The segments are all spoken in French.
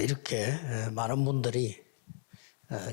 이렇게 많은 분들이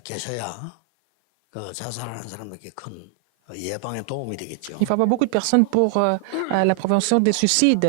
계셔야 그 자살하는 사람에게 큰 예방에 도움이 되겠죠. Il faut avoir beaucoup de personnes pour la prévention des suicides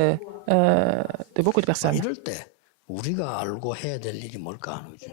de beaucoup de personnes. 이럴 때 우리가 알고 해야 될 일이 뭘까 하는 거죠.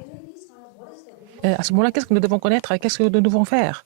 À ce moment-là, qu'est-ce que nous devons connaître et qu'est-ce que nous devons faire?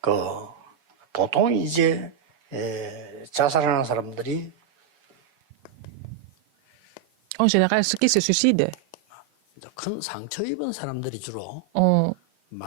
그 보통 이제 자살하는 사람들이 En général, ceux qui se suicident 큰 상처 입은 사람들이 주로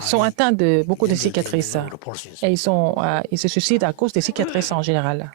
sont atteints de beaucoup de cicatrices. 연결되어 있는 걸로 볼 수 Et 있어요. ils se suicident à cause des cicatrices en général.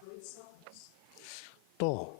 또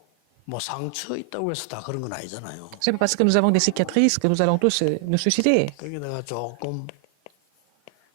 뭐 상처 있다고 해서 다 그런 건 아니잖아요. C'est pas parce que nous avons des cicatrices que nous allons tous nous suicider. 거기다가 조금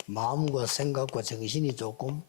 마음과 생각과 정신이 조금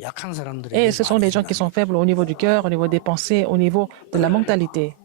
약한 사람들이 Et ce sont des gens qui sont faibles au niveau du cœur, au niveau des pensées, au niveau de la mentalité.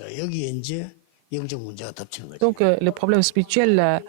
여기에 이제 영적 문제가 덮치는 거죠. Donc, le problème spirituel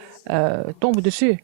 tombe dessus.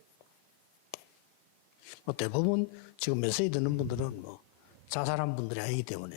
뭐 대부분 지금 메시지 듣는 분들은 뭐 자살한 분들이 아니기 때문에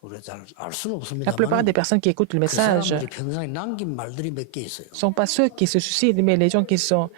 우리가 잘 알 수는 La plupart des 없습니다만 personnes qui écoutent le 그 message 사람들이 평생에 남긴 말들이 몇 개 있어요. ne sont pas ceux qui se suicident, mais les gens qui sont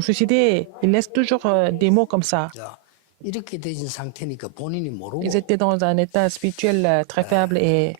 suicidés, ils laissent toujours des mots comme ça. 자, 이렇게 되진 상태니까 본인이 모르고 Ils étaient dans un état spirituel très faible et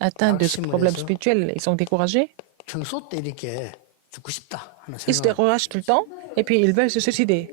atteints de ce problème spirituel. Ils sont découragés. 평소 때 이렇게 죽고 싶다 하는 Ils se 생각. découragent tout le temps et puis ils veulent se suicider.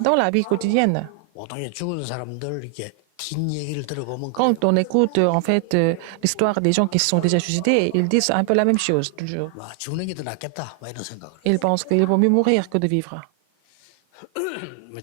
Dans la vie quotidienne, 보통 죽은 사람들 이렇게 뒷 얘기를 들어보면 quand on écoute en fait l'histoire des gens qui se sont déjà suicidés, ils disent un peu la même chose toujours. 와, 죽는 게 더 낫겠다 뭐 이런 생각을. Ils pensent qu'il vaut mieux mourir que de vivre.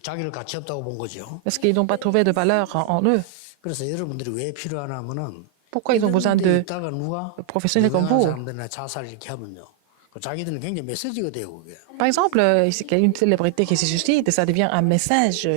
자기를 가치 없다고 본 거죠. Parce qu'ils n'ont pas trouvé de valeur en eux. 그래서 여러분들이 왜 필요하냐면은 Pourquoi ils ont besoin 이런 데 de 있다가 누가 professionnels comme 유명한 vous? 사람들이나 자살 이렇게 하면요. 그 자기들은 굉장히 메시지가 돼요 그게. Par exemple, s'il y a une célébrité qui se suicide, ça devient un message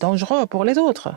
dangereux pour les autres.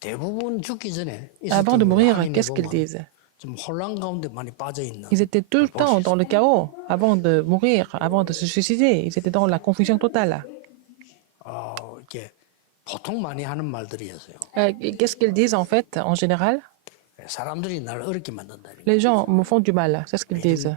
대부분 죽기 전에 Avant de 있었던 mourir, 확인해 qu'est-ce qu'ils 보면 disent? 좀 혼란 가운데 많이 빠져 있는. Ils étaient tout le temps dans le chaos avant de mourir, avant de se suicider. Ils étaient dans la confusion totale. 이렇게 보통 많이 하는 말들이었어요. Qu'est-ce qu'ils disent en fait, en général? 사람들이 날 어렵게 만든다. Les gens me font du mal, c'est ce qu'ils disent.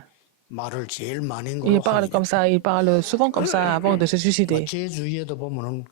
말을 제일 많이 한 Ils 걸로 parlent comme ça, ils parlent souvent comme ça avant de se suicider. 제 주위에도 보면은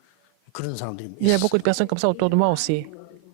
그런 사람들이 Il y a 있어요. beaucoup de personnes comme ça autour de moi aussi.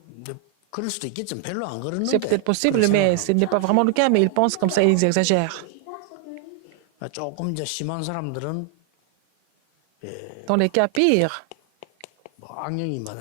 근데 그럴 수도 있겠지만 별로 안 C'est 그러는데 peut-être possible, mais ce n'est pas vraiment le cas, mais ils pensent comme ça, ils exagèrent. 조금 이제 심한 사람들은 Dans les cas pires, 뭐 악령이 뭐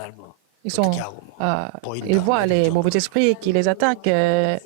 ils, sont, 어떻게 하고 뭐 보인다. ils voient les mauvais esprits qui les attaquent,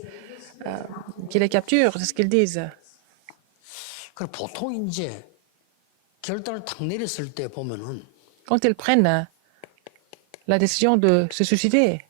qui les capturent, c'est ce qu'ils disent. 그 보통 이제 결단을 탁 내렸을 때 보면은 Quand ils prennent la décision de se suicider,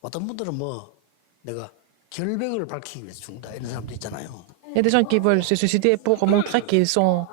어떤 분들은 뭐 내가 결백을 밝히기 위해서 죽는다 이런 사람도 있잖아요. il y a des gens qui veulent se suicider pour montrer qu'ils sont,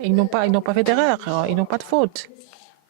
ils n'ont pas fait d'erreur, ils n'ont pas de faute.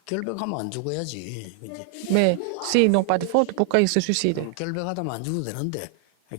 결백하면 안 죽어야지. 그지? Mais s'ils n'ont pas de faute, pourquoi ils se suicident? 결백하다면 안 죽어도 되는데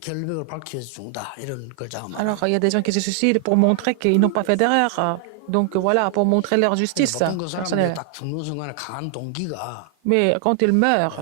결백을 밝히기 위해서 죽는다 이런 걸 잡으면. Alors, il y a des gens qui se suicident pour montrer qu'ils n'ont pas fait d'erreur. Donc voilà, pour montrer leur justice 보통 그 사람들이 personnelle. 딱 죽는 순간에 강한 동기가 Mais quand ils meurent,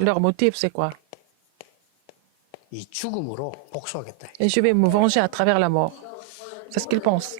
leur motif, c'est quoi? 이 죽음으로 복수하겠다. Et je vais me venger à travers la mort. C'est ce qu'ils pensent.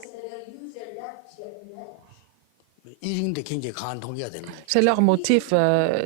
이런데 굉장히 강한 동기가 되는 거예요. C'est leur motif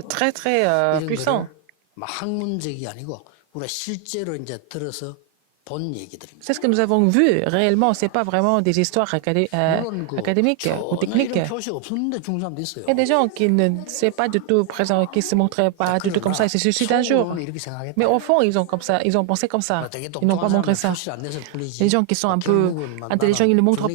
très, très 이런 puissant. 거를 막 학문적이 아니고 우리가 실제로 이제 들어서 본 얘기들입니다. C'est ce que nous avons vu réellement. C'est pas vraiment des histoires 물론 그 académiques ou 전혀 techniques. 이런 표시 없었는데 죽은 사람도 있어요. Il y a des gens qui ne sont pas du tout présents, qui se montraient pas du tout comme ça, ils se suicident un jour. 속으로는 이렇게 생각했다. Mais au fond, ils ont comme ça, ils ont pensé comme ça. 되게 Ils n'ont pas 똑똑한 montré 사람은 ça. 표시를 안 냈을 뿐이지. Les gens qui sont un peu 결국은 막 intelligents, ils ne le montrent 죽는 게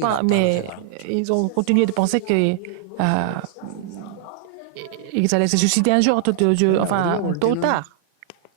pas, 낫다고 mais 생각합니다. ils ont continué de penser que ils allaient se suicider un jour, enfin tôt ou tard.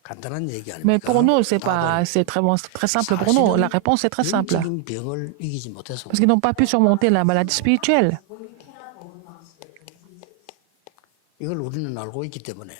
간단한 얘기 아닙니까? Mais pour nous, c'est très simple pour nous. La réponse est très simple. 영적인 병을 이기지 못해서 Parce qu'ils n'ont pas pu surmonter la maladie spirituelle. 이걸 우리는 알고 있기 때문에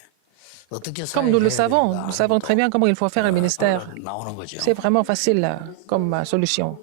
어떻게 Comme nous le savons, nous savons très bien comment il faut faire le ministère. 나오는 거죠. C'est vraiment facile comme solution.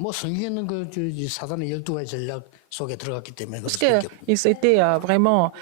뭐 성경에는 사단의 12가지 전략 속에 들어갔기 때문에 그럴 Parce 수밖에 없는. qu'ils étaient vraiment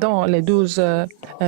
dans les 12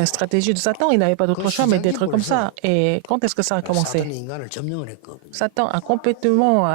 stratégies de Satan. Il n'avait pas d'autre choix mais d'être comme ça. Et quand est-ce que ça a commencé? 사단이 인간을 점령을 했거든요. Satan a complètement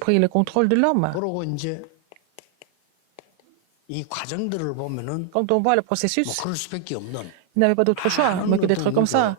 pris le contrôle de l'homme. 그러고 이제 이 과정들을 보면은 Quand on voit le 뭐 processus, 그럴 수밖에 없는 il n'avait pas d'autre choix mais que d'être comme ça.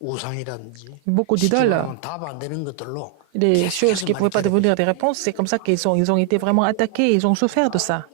우상이라든지 Beaucoup d'idoles, 답 안 되는 것들로 des choses qui ne pouvaient pas devenir des réponses, c'est comme ça qu'ils ont été vraiment attaqués, ils ont souffert de ça.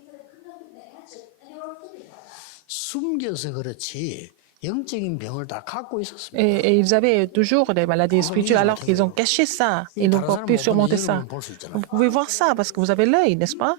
숨겨서 그렇지 영적인 병을 다 갖고 있었습니다. Et ils avaient toujours des maladies spirituelles alors qu'ils ont caché ça. Ils n'ont pas pu surmonter ça. Vous pouvez voir ça parce que vous avez l'œil, n'est-ce pas?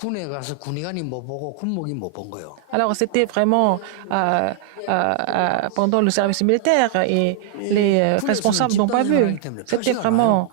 군에 가서 군의관이 못 보고 군목이 못 본 거예요. Alors c'était vraiment pendant le service militaire et les responsables n'ont pas vu. C'était vraiment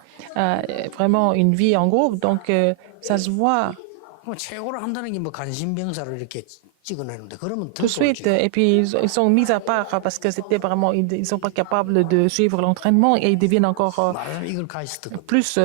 une vie en groupe, donc ça se voit 뭐 최고로 한다는 게 뭐 간신병사로 이렇게 찍어내는데 그러면 더 tout de suite. 꼴찌예요. Et puis ils sont mis à part parce que c'était vraiment, ils sont pas capables de suivre l'entraînement et ils deviennent encore 말하자면 이걸 가 있었던 겁니다. plus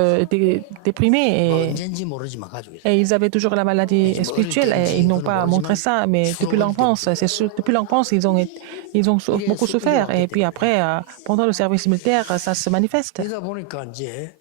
déprimés. 언젠지 모르지만 가지고 있어요. Et ils avaient toujours la maladie spirituelle et ils n'ont pas montré ça, mais depuis l'enfance, c'est sûr, depuis l'enfance, ils ont beaucoup souffert. Et puis après, pendant le service militaire, ça se manifeste. 그러다 보니까 이제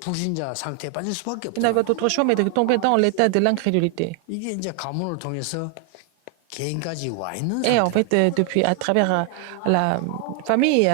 불신자 상태에 빠질 수밖에 Ils n'avaient 없죠. pas d'autre choix mais de tomber dans l'état de l'incrédulité. 이게 이제 가문을 통해서 개인까지 와 있는 Et en 상태. fait, depuis, à travers la famille,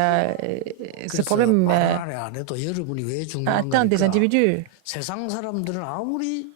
ce problème 말을 안 해도 여러분이 왜 중요한 atteint des 거니까 individus. 세상 사람들은 아무리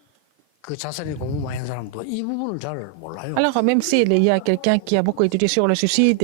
그 자살에 공부 많이 한 사람도 이 부분을 잘 몰라요. Alors, même s'il y a quelqu'un qui a beaucoup étudié sur le suicide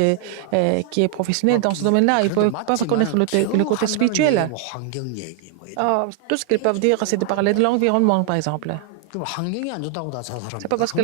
et qui est professionnel dans ce domaine-là, il ne peut pas reconnaître le côté spirituel. 뭐 환경 얘기 뭐 이런. Tout ce qu'ils peuvent dire, c'est de parler de l'environnement, par exemple. 그럼 환경이 안 좋다고 다 자살합니다. C'est pas parce que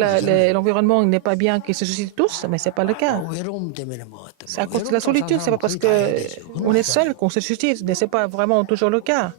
l'environnement n'est pas bien qu'ils se suicident tous, mais c'est pas le cas. 외로움 때문에 뭐 어떤 C'est à cause de la solitude, c'est pas parce qu'on est seul qu'on se suicide, mais c'est pas vraiment toujours le cas.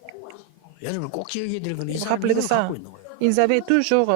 여러분 꼭 기억해야 될 건 이 Vous vous 사람이 rappelez de 이걸 ça? 갖고 있는 거예요. Ils avaient toujours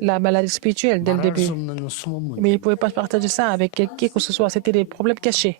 la maladie spirituelle dès le 말할 수 début, 없는 숨은 mais ils 문제. ne pouvaient pas partager ça avec qui que ce soit. C'était des problèmes cachés.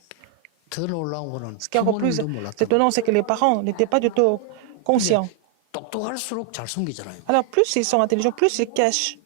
더 놀라운 거는 Ce qui est encore plus 부모님도 몰랐던 étonnant, c'est que les parents n'étaient pas du tout conscients. 똑똑할수록 잘 숨기잖아요. Alors, plus ils sont intelligents, plus ils cachent.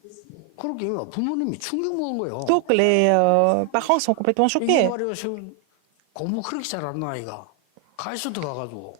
그렇게 부모님이 충격 먹은 거예요. Donc, les parents sont complètement 이게 choqués. 말이야 공부 그렇게 잘하는 아이가 카이스트 가가지고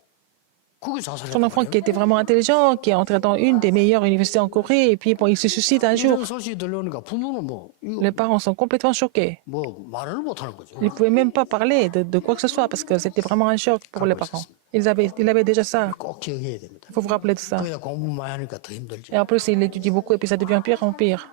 그게 자살했단 Son enfant qui 말이에요. était vraiment intelligent, qui est entré dans une des meilleures universités en Corée, et puis bon, il se suicide un jour. 이런 소식이 들려오니까 부모는 뭐 이거 Les parents sont complètement choqués. 뭐 말을 못 하는 거죠. Ils ne pouvaient même pas parler de quoi que ce soit parce que c'était vraiment un choc pour les parents. Ils avaient déjà ça. 꼭 기억해야 됩니다. Il faut vous rappeler de ça. 거기다 공부 많이 하니까 더 힘들죠. Et en plus, il étudie beaucoup et puis ça devient pire en pire.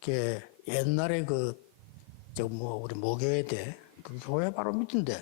그 옛날에 뭐 우리 모교회 때그 교회 바로 밑인데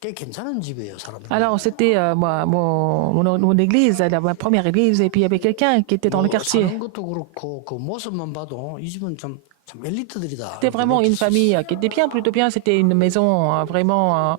꽤 괜찮은 집이에요 사람들. Alors, c'était mon église, ma première église, et puis il y avait quelqu'un qui était dans le quartier. 사는 것도 그렇고 그 모습만 봐도 이 집은 참 엘리트들이다. C'était vraiment une famille qui était bien, plutôt bien. C'était une maison vraiment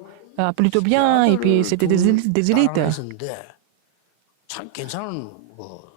plutôt bien, et puis c'était des élites. 있었는데 참 괜찮은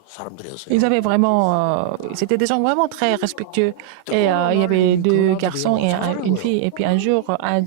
사람들이었어요. Ils avaient vraiment, c'était des gens vraiment très respectueux. Et il y avait deux garçons et une fille. Et puis un jour, un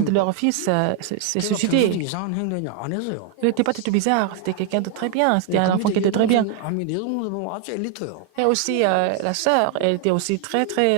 de leurs fils s'est 평소 suicidé. 이상한 행동이 안 했어요. Il n'était pas du tout bizarre. C'était quelqu'un de très bien. C'était un enfant qui était très bien. 여동생 보면 아주 엘리트요. Et aussi, la sœur, elle était aussi très, très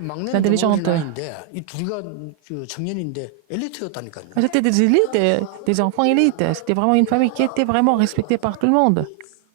막내는 intelligente. 나이인데 이 둘이가 청년인데 엘리트였다니까요. C'était des élites, des enfants élites. C'était vraiment une famille qui était vraiment respectée par tout le monde.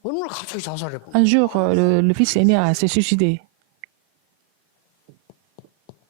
어느 날 갑자기 자살해버려. Un jour, le fils aîné s'est suicidé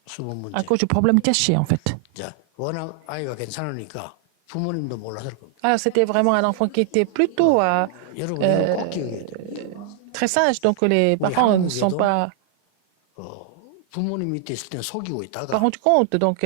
수분 문제. à cause du problème caché, en fait. 자, 워낙 아이가 괜찮으니까 부모님도 몰랐을 겁니다. Alors, c'était vraiment un enfant qui était plutôt 여러분 이거 꼭 기억해야 돼요. très sage, donc les parents ne sont pas 부모님 밑에 있을 때는 속이고 있다가 rendu compte. Donc,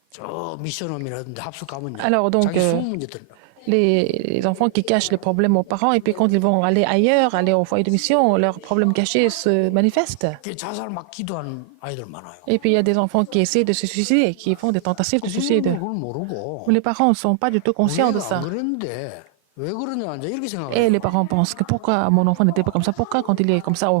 저 미션홈이라든지 합숙 가면 Alors, donc, 자기 수분 문제 들다. les enfants qui cachent les problèmes aux parents, et puis quand ils vont aller ailleurs, aller au foyer de mission, leurs problèmes cachés se manifestent. 자살 막 기도하는 아이들 많아요. Et puis, il y a des enfants qui essaient de se suicider, qui font des tentatives de suicide. 그걸 모르고 Les parents ne sont pas du tout conscients de 내가 ça. 안 그랬는데 왜 그러냐 이제 이렇게 Et 생각해요. les parents pensent que pourquoi mon enfant n'était pas comme ça? Pourquoi quand il est comme ça au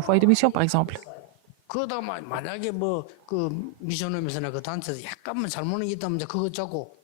foyer de mission, par exemple? 그러다 만약에 뭐 그 미션홈에서나 그 단체에서 약간만 잘못이 있다면 이제 그거 잡고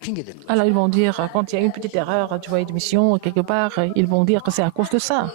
핑계 대는 거죠. Alors ils vont dire, quand il y a une petite erreur du foyer de mission quelque part, ils vont dire que c'est à cause de ça.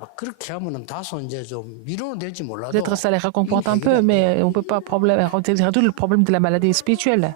막 그렇게 하면은 다소 이제 좀 위로는 될지 몰라도 Peut-être ça les réconforte un 이게 peu, 해결이 안 돼요. mais on ne peut pas résoudre le problème de la maladie spirituelle.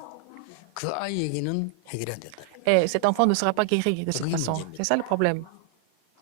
그 아이에게는 해결이 안 된다. Et cet enfant ne sera pas guéri de cette 그게 façon. 문제입니다. C'est ça le problème.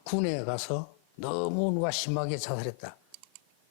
군에 가서 너무 누가 심하게 자살했다.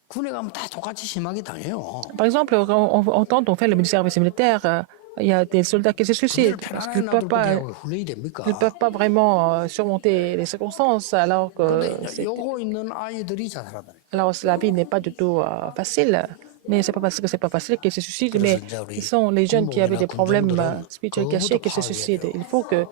군에 가면 다 똑같이 심하게 당해요. Par exemple, quand on fait le service militaire, il y a des soldats qui se suicident 그들 parce 편안하게 qu'ils ne peuvent pas, 놔두고 훈련이 됩니까? ils peuvent pas vraiment surmonter les circonstances alors 근데 que, 요거 있는 아이들이 자살한다. alors la vie n'est pas du tout facile. Mais c'est pas parce que c'est pas facile qu'ils se suicident, mais ils sont les jeunes qui avaient des problèmes spirituels cachés qui se suicident. Il faut que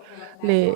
les,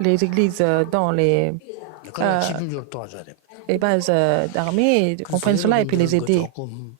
les églises dans 그러니까 집중적으로 도와줘야 됩니다. les bases d'armée comprennent cela et puis les 여러분들은 그 aider. 조금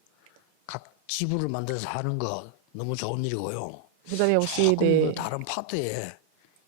각 지부를 만들어서 하는 거 너무 좋은 일이고요. Vous avez aussi 조금 des 더 다른 파트에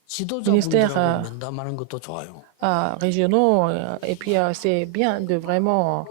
ministères 지도자분들하고 면담하는 것도 좋아요. régionaux et puis c'est bien de vraiment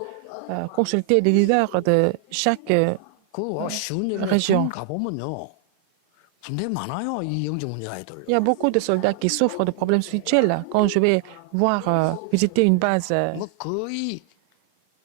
consulter les leaders de chaque 그 쉬운 일을 région. 가보면요. 군대 많아요. 이 영적 문제 아이들. Il y a beaucoup de soldats qui souffrent de problèmes spirituels. Quand je vais voir visiter une base 뭐 거의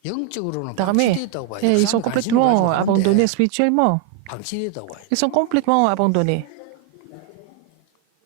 영적으로는 d'armée, 방치돼 있다고 봐야 et 돼요. ils sont 그 사람들 관심을 complètement 가지고 하는데 abandonnés spirituellement. 방치돼 있다고 봐야 돼요. Ils sont complètement abandonnés.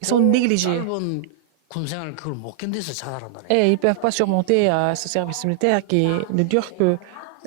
Ils sont négligés. 짧은 군생활 그걸 못 견뎌서 자살한다네. Et ils ne peuvent pas surmonter ce service militaire qui ne dure que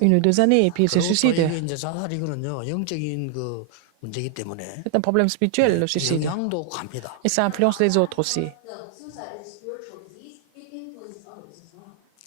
1 ou 2 années et puis ils se 그것도 suicident. 이게 이제 자살이거든요. 영적인 그 문제이기 때문에 C'est un problème spirituel, le suicide. 영향도 갑니다. Et ça influence les autres aussi.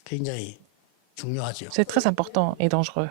굉장히 중요하죠. C'est très important et dangereux.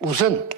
우선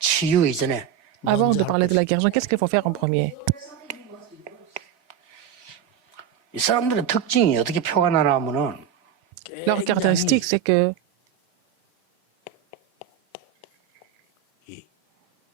치유 이전에 Avant 먼저 de 할 parler de 것이- la guérison, qu'est-ce qu'il faut faire en premier? 이 사람들의 특징이 어떻게 표가 나나 하면은 Leur caractéristique, c'est que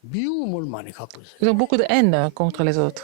미움을 많이 갖고 있어요. ils ont beaucoup de haine contre les autres.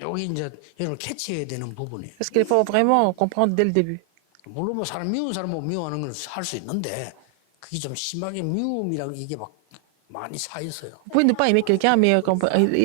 여기 이제 여러분 캐치해야 되는 부분이에요. C'est ce qu'il faut vraiment comprendre dès le début. 물론 뭐 사람 미운 사람 뭐 미워하는 건 할 수 있는데 그게 좀 심하게 미움이랑 이게 막 많이 차 있어요. Vous pouvez ne pas aimer quelqu'un, mais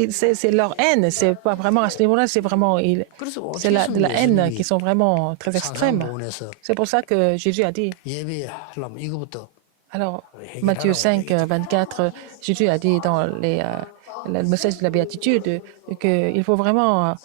c'est leur haine. C'est pas vraiment à ce niveau-là, c'est vraiment 그래서 c'est de la haine qui sont vraiment très extrêmes. 산상보원에서 C'est pour ça que Jésus a dit. 예배하려면 이거부터 Alors, Matthieu 5, 24, Jésus a dit dans le message de la béatitude qu'il faut vraiment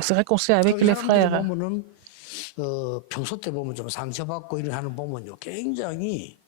se réconcilier avec les frères. 보면은 평소 때 보면 좀 상처받고 이런 하는 보면요 굉장히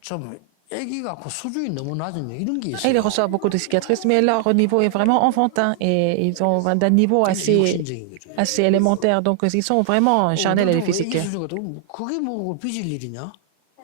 좀 애기 같고 수준이 너무 낮은 이런 게 Et ils 있어요. reçoivent beaucoup de cicatrices, mais leur niveau est vraiment enfantin et ils ont un niveau assez, 육신적인 거죠. assez élémentaire. Donc, ils sont vraiment charnels et 어떤 애기 physiques. 수준 같으면 그게 뭐 빚을 일이냐?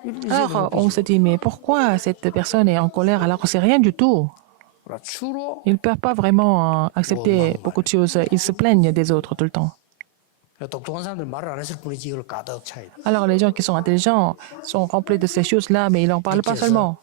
이런 Alors, 생각을 on se dit, mais pourquoi cette personne est en colère alors que c'est rien du tout? 그러니까 주로 Ils ne peuvent pas vraiment accepter beaucoup de choses. Ils se plaignent des autres tout le temps. 똑똑한 사람들 말을 안 했을 뿐이지 이걸 가득 차이다. Alors, les gens qui sont intelligents sont remplis de ces choses-là, mais ils n'en parlent pas seulement.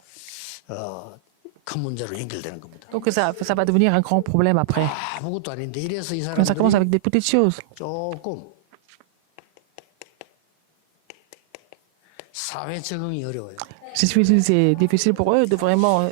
큰 문제로 연결되는 겁니다. Donc, ça va devenir un grand problème après. 아무것도 아닌데 이래서 이 Mais ça commence 사람들이 avec des petites choses. 조금 사회 적응이 어려워요. C'est difficile pour eux de vraiment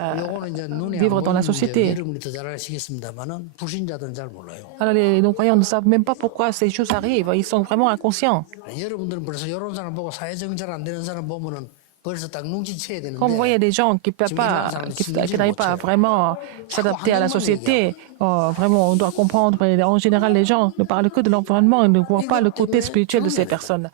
요거는 이제 눈에 안 vivre dans la 보이는 société. 문제, 여러분이 더 잘 아시겠습니다만은 불신자들은 잘 몰라요. Alors, les non-croyants ne savent même pas pourquoi ces choses arrivent. Ils sont vraiment inconscients. 여러분들은 벌써 이런 사람 보고 사회 적응 잘 안 되는 사람 보면은 벌써 딱 눈치채야 되는데 Quand vous voyez des gens qui peuvent pas, qui n'arrivent pas à vraiment s'adapter à la société, vraiment, on doit comprendre. Et en général, les gens ne parlent que de l'environnement et ne voient pas le côté spirituel de ces personnes.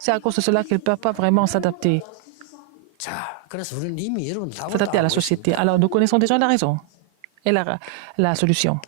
C'est à cause de cela qu'ils ne peuvent pas vraiment s'adapter 자, 그래서 우리는 이미 여러분 답을 다 à la 알고 있습니다. société. Alors, nous connaissons déjà la raison et la solution.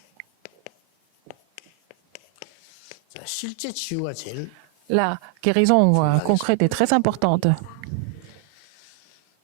자, 실제 치유가 제일 La guérison concrète est très importante.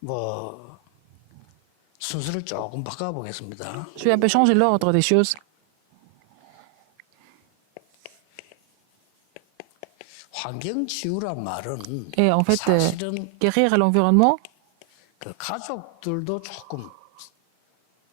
뭐 순서를 조금 바꿔보겠습니다. Je vais un peu changer l'ordre des choses. 환경 치유란 말은 Et en fait, 사실은 guérir l'environnement, 그 가족들도 조금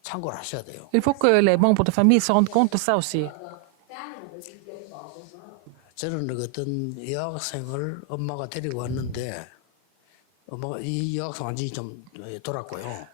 참고를 하셔야 돼요. il faut que les membres de famille se rendent compte de ça aussi. 저는 그 어떤 여학생을 엄마가 데리고 왔는데 엄마가 이 여학생 완전히 좀 돌았고요.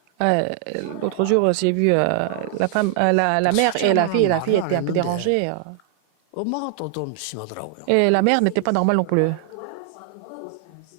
L'autre jour, j'ai vu la femme, la mère et la fille, et la 말은 fille 안 étaient un peu 했는데 dérangées. 엄마가 또 좀 심하더라고요. Et la mère n'était pas normale non plus.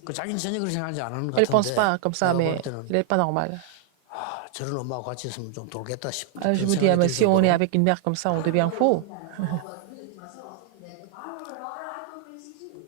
그 자기는 전혀 그렇게 생각하지 않은 것 Elle pense 같은데 pas comme ça, 내가 볼 mais 때는 elle n'est pas normale. 저런 엄마하고 같이 있으면 좀 돌겠다 싶은 Je 그런 me dis, ah, 생각이 mais 들 si on est 정도로. avec une mère comme ça, on devient fou.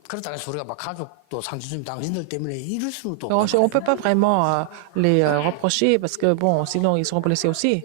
그렇다고 해서 우리가 막 가족도 상처 주면 당신들 때문에 이럴 수는 또 On 없단 ne peut 말이에요. pas vraiment les reprocher parce que, bon, sinon ils seront blessés aussi.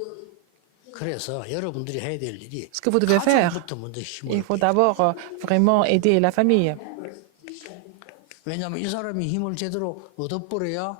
그래서 여러분들이 해야 될 일이 Ce que vous devez faire, 가족부터 먼저 il 힘을 faut 빼요. d'abord vraiment aider la famille. 왜냐하면 이 사람이 힘을 제대로 얻어버려야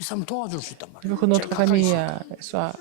이 사람 도와줄 수 있단 Il 말이에요. faut que 제일 notre 가까이 famille 있으니까.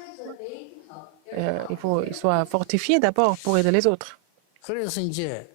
il soit fortifiée d'abord pour aider les autres. 그래서 이제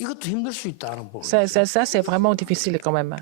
이것도 힘들 수 있다는 법. Ça, c'est vraiment difficile quand même.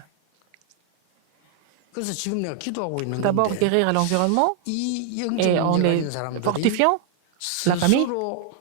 그래서 지금 내가 기도하고 있는 D'abord, 건데 guérir l'environnement 이 영적 et en 문제가 les 있는 사람들이 fortifiant la famille. 스스로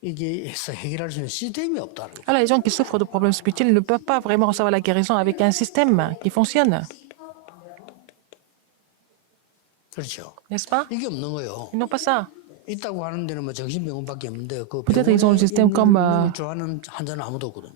이게 해서 해결할 수 있는 시스템이 없다는 거예요. Alors, les gens qui souffrent de problèmes spirituels ils ne peuvent pas vraiment recevoir la guérison avec un système qui fonctionne, 그렇죠. n'est-ce pas? 이게 없는 거예요. Ils n'ont pas ça. 있다고 하는 데는 뭐 정신병원밖에 없는데 그 Peut-être ils ont un 병원에 système comme 있는 좋아하는 환자는 아무도 없거든요.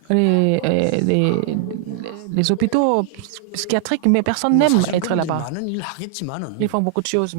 les hôpitaux psychiatriques, mais personne 뭐 n'aime 사실 être 그분들이 là-bas. 많은 일을 하겠지만은 Ils font beaucoup de choses,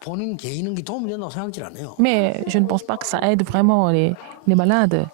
본인 개인은 도움이 된다고 생각질 않아요. mais je ne pense pas que ça aide vraiment les malades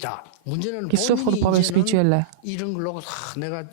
자, 문제는 qui souffrent de 본인이 problèmes 이제는 spirituels. 이런 걸 놓고 내가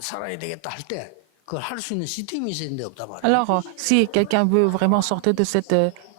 살아야 되겠다 할 때 그걸 할 수 있는 시스템이 있어야 되는데 없단 말이에요. Alors, si quelqu'un veut vraiment sortir de cette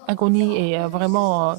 agonie et vraiment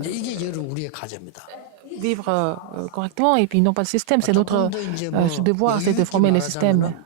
이제 이게 여러분 우리의 과제입니다. vivre correctement, et puis ils n'ont pas de système, c'est notre 조금 더 이제 뭐 devoir, c'est 여유 de 있게 former les systèmes. 말하자면은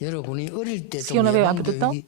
여러분이 어릴 때 Si 좀 on avait un 예방 peu de temps, 교육이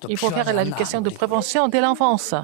또 il faut faire 필요하지 않나 l'éducation de 우리. prévention dès l'enfance.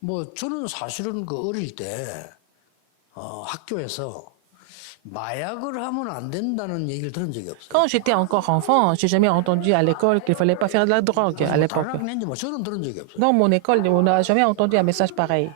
뭐 저는 사실은 그 어릴 때 학교에서 마약을 하면 안 된다는 얘기를 들은 적이 없어요. Quand j'étais encore enfant, j'ai jamais entendu à l'école qu'il fallait pas faire de la drogue à 뭐 l'époque. 다른 학교 했는지 뭐 저는 들은 적이 없어요. Dans mon école, on n'a jamais entendu un message pareil.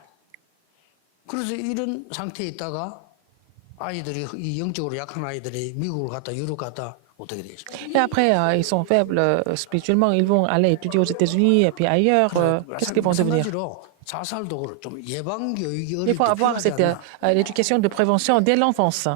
그래서 이런 상태에 있다가 아이들이 이 영적으로 약한 아이들이 미국을 갔다 유럽 갔다 어떻게 되겠습니까? Et après, ils sont faibles spirituellement, ils vont aller étudier aux États-Unis et puis ailleurs. Qu'est-ce qu'ils vont devenir? 마찬가지로 자살도 그렇고 좀 예방 교육이 Il 어릴 faut 때 avoir 필요하지 cette 않나? l'éducation de prévention dès l'enfance.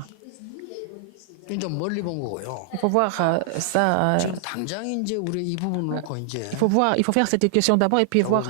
좀 멀리 본 거고요. Il faut voir ça. 지금 당장 이제 우리 이 부분을 놓고 이제 Il faut faire cette éducation d'abord et puis voir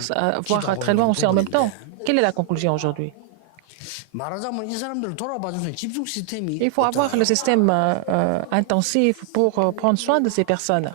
très loin aussi en même temps. Quelle est la conclusion aujourd'hui? 말하자면 이 사람들을 돌아봐 주는 집중 시스템이 Il faut avoir le 없잖아요. système intensif pour prendre soin de ces personnes.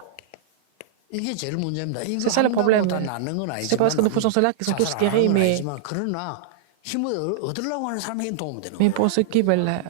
이게 제일 문제입니다. 이거 C'est ça le 한다고 problème. 다 낫는 건 C'est pas parce que nous 아니지만 faisons cela qu'ils sont tous 자살 안 guéris, 하는 건 mais, 아니지만 그러나 힘을 얻으려고 하는 사람에게는 도움이 되는 mais 거예요. pour ceux qui veulent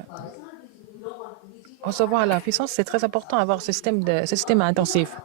recevoir la puissance, c'est très important d'avoir ce système intensif.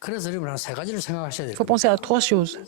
그래서 여러분 한 세 가지를 생각하셔야 Il 돼요. faut penser à trois choses.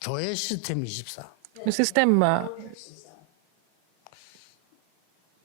교회 시스템 24. Le système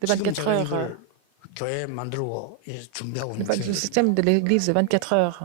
de 지금 24 제가 heures, 이걸 교회 만들고 준비하고 있는 le 중이에요. système de l'église de 24 heures.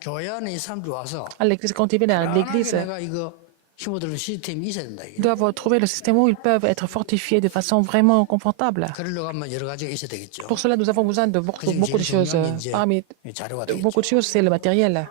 교회 안에 이 사람들이 와서 À l'église, quand ils viennent à 편안하게 l'église, 내가 이거 힘어드는 시스템이 있어야 된다. 이게. ils doivent trouver le système où ils peuvent être fortifiés de façon vraiment confortable. 그러려고 하면 여러 가지가 있어야 되겠죠. Pour cela, nous avons besoin de beaucoup de choses. Parmi 자료가 되겠죠. beaucoup de choses, c'est le matériel.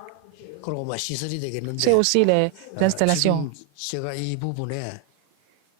그리고 뭐 시설이 되겠는데 C'est aussi les installations. 지금 제가 이 부분에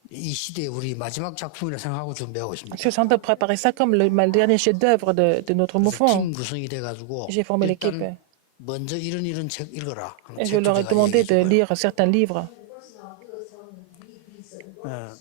이 시대에 우리 마지막 작품이라 생각하고 준비하고 있습니다. Je suis en train de préparer ça comme le dernier chef-d'œuvre de notre mouvement. 팀 구성이 돼가지고 J'ai formé l'équipe 일단 먼저 이런 책 읽어라. 하는 et je 책도 leur ai 제가 demandé de 얘기해 줄 거예요. lire certains livres.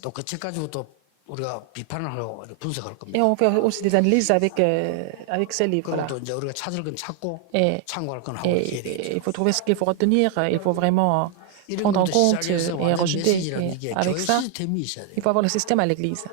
또 그 책 가지고 또 우리가 비판을 하고 분석할 겁니다. Et on fait aussi des analyses avec ces livres-là. 그리고 또 이제 우리가 찾을 건 찾고 Et, 참고할 건 하고 이렇게 해야 되겠죠. il faut trouver ce qu'il faut retenir, il faut vraiment 이런 prendre en 것부터 compte 시작해서 et 완전 rajouter. 메시지라는 Et 게 avec 교회 ça, 시스템이 있어야 돼요. il faut avoir le système à l'église.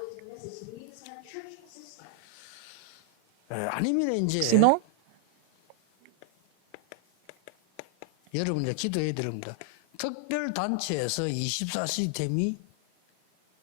아니면 이제 Sinon, 여러분 이제 기도해야 됩니다. 특별 단체에서 24 시스템이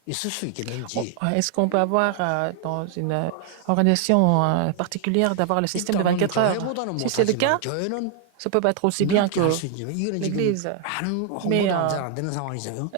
있을 수 있겠는지. Est-ce qu'on peut avoir dans une organisation particulière d'avoir le système de 있다면 24 heures? 교회보다는 Si c'est le cas, 못하지만 교회는 ça peut pas être aussi bien 넓게 que 할 수 있지만 이거는 지금 l'Église. 많은 Mais 홍보도 잘 안 되는 상황이죠.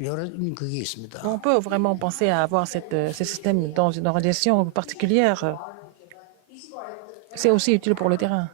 여러 그게 있습니다. on peut vraiment penser à avoir ce système dans une organisation particulière. C'est aussi utile pour le terrain.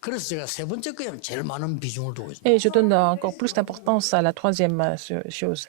그래서 제가 세 번째 거에 제일 많은 비중을 두고 있습니다. Et je donne encore plus d'importance à la troisième chose.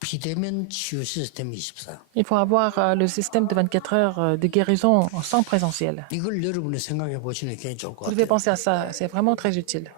비대면 치유 시스템 24. Il faut avoir le système de 24 heures de guérison sans présentiel. 이걸 여러분이 생각해 보시는 게 좋을 것 Vous devez 같아요. penser à ça, c'est vraiment très utile.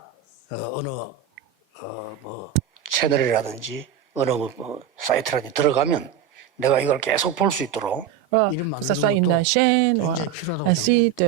어느 뭐 채널이라든지 어느 뭐 사이트라든지 들어가면 내가 이걸 계속 볼 수 있도록 Voilà, 이름 que ce 만드는 soit une 것도 chaîne, ou 굉장히 필요하다고 un 생각합니다. site,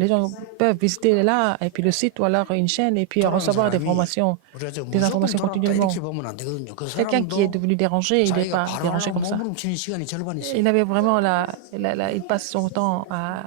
les gens peuvent visiter là, et puis le site ou alors une chaîne, et puis 돌아가는 recevoir des 사람이 informations, 우리가 저 des 무조건 informations 돌아갔다 continuellement. 이렇게 보면 안 되거든요. 그 Quelqu'un qui est 사람도 devenu dérangé, il n'est 자기가 pas dérangé 발언하고 comme ça. 몸부림치는 시간이 절반 있어요. Il avait vraiment il passe son temps à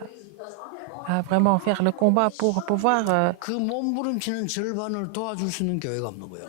vraiment faire le combat pour pouvoir 그 몸부림치는 절반을 도와줄 수 있는 교회가 없는 거예요.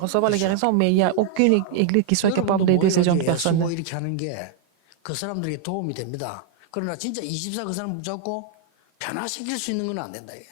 recevoir la guérison, mais il n'y a aucune église qui soit capable 여러분도 d'aider ces genre de 모여가지고 personnes. 애쓰고 이렇게 하는 게 그 사람들에게 도움이 됩니다. 그러나 진짜 24 그 사람 붙잡고 변화시킬 수 있는 건 안 된다. 이게.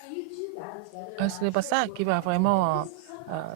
Ce n'est pas ça qui va vraiment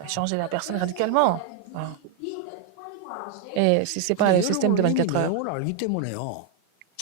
changer la personne radicalement. Et si ce n'est pas le système de 여러분은 이미 24 heures. 내용을 알기 때문에요.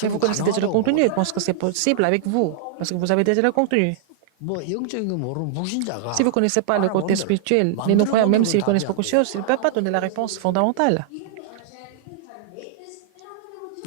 Mais vous 저는 connaissez déjà le 가능하다고 contenu, 보거든요. je pense que c'est possible avec vous, parce que vous avez déjà le contenu. 뭐 영적인 거 모르는 불신자가 Si vous ne connaissez pas le côté spirituel, les non-croyants, même s'ils connaissent beaucoup de choses, ils ne peuvent pas donner la réponse fondamentale.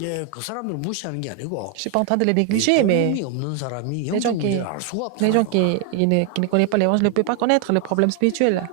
예, 그 사람들을 무시하는 게 아니고 Je ne suis pas en train de les négliger, mais 도움이 없는 사람이 les gens 영적 qui, 문제를 알 수가 les gens 없잖아요. qui ne connaissent pas l'évangile ne peuvent pas connaître le problème spirituel.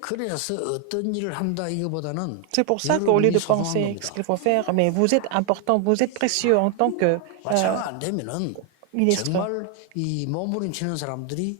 그래서 어떤 일을 한다 이거보다는 C'est pour ça qu'au lieu 여러분이 de 소중한 penser 겁니다. ce qu'il faut faire, mais vous êtes important, vous êtes précieux en tant que 마차가 안 되면은 ministre. 정말 이 몸부림치는 사람들이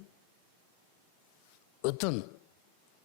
어떤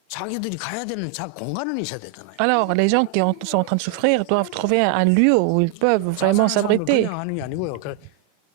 자기들이 가야 되는 공간은 있어야 되잖아요. Alors, les gens qui sont en train de souffrir doivent trouver un lieu où ils peuvent vraiment 자살하는 사람을 s'abriter. 그냥 하는 게 아니고요. 그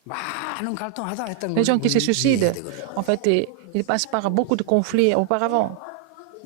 많은 갈등하다 했던 Les gens qui se 이해해야 suicident, 되거든요. en fait, ils passent par beaucoup de conflits auparavant,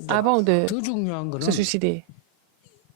avant de 더 중요한 거는 se suicider.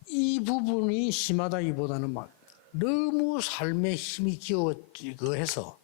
이 부분이 심하다기보다는 막 너무 삶에 힘이 해서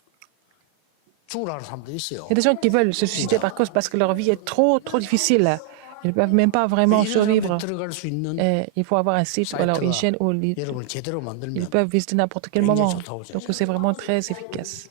죽으라는 사람도 있어요. Il y a des gens qui veulent se suicider parce que leur vie est trop difficile. Ils ne peuvent même pas vraiment 이런 사람이 survivre. 들어갈 수 있는 Et il faut avoir un site ou alors une chaîne où 여러분을 제대로 ils 만들면 peuvent visiter n'importe quel moment. Donc c'est vraiment très efficace.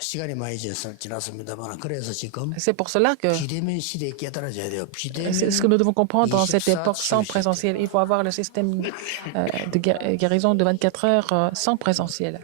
시간이 많이 지났습니다만 그래서 지금 C'est pour cela que 비대면 시대에 깨달아져야 돼요. 비대면 c'est ce que nous devons comprendre dans cette 24 époque sans 치유 présentiel. Il faut avoir le système de guérison de 24 heures sans présentiel.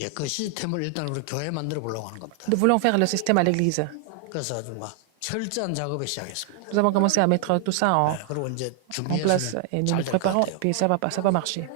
예, 그 시스템을 일단 우리 교회에 만들어 보려고 하는 겁니다. Nous voulons faire le système à l'église. 그래서 아주 막 철저한 작업을 시작했습니다. Nous avons commencé à mettre tout ça 그리고 이제 en place 준비해서 et nous nous 잘될 것 préparons. 같아요. Puis ça va marcher.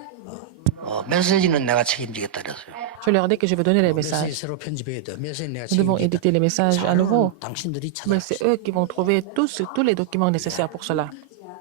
메시지는 내가 책임지겠다 그랬어요. Je leur dis que je vais donner les messages. 메시지 새로 편집해야 돼요. 메시지 내가 Nous devons 책임지겠다. éditer les messages à nouveau. 자료는 당신들이 Mais 찾아. c'est eux qui vont trouver tous les documents nécessaires pour cela.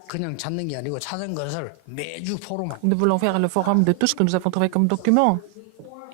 그냥 찾는 게 아니고 찾은 것을 매주 포럼하고. Nous voulons faire le forum de tout ce que nous avons trouvé comme document.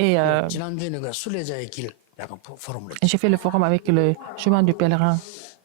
Et 지난주에는 그 순례자의 길 약간 포럼을 했죠. j'ai fait le forum avec le chemin du pèlerin,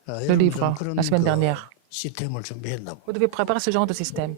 le 여러분 livre, 그런 la semaine 그 dernière. 시스템을 준비했나 보. Vous devez préparer ce genre de système.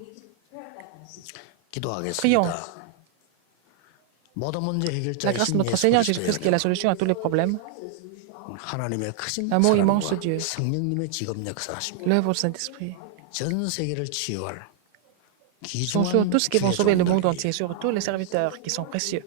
기도하겠습니다. Prions. 모든 문제 La 해결자이신 grâce de notre 예수 Seigneur Jésus-Christ qui est la 그리스도의 solution à tous les problèmes, 하나님의 크신 L'amour immense de 사랑과 Dieu. 성령님의 지금 역사하십니다. l'œuvre du Saint-Esprit, 전 세계를 치유할 sont sur 귀중한 tous ceux qui vont 주의 sauver le monde 종들이 entier, sur tous les serviteurs qui sont précieux,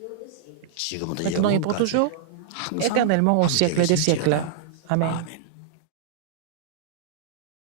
지금부터 maintenant et pour 영원까지 toujours, 항상 éternellement au 함께 siècle des 계실지어다. siècles. Amen. 아멘.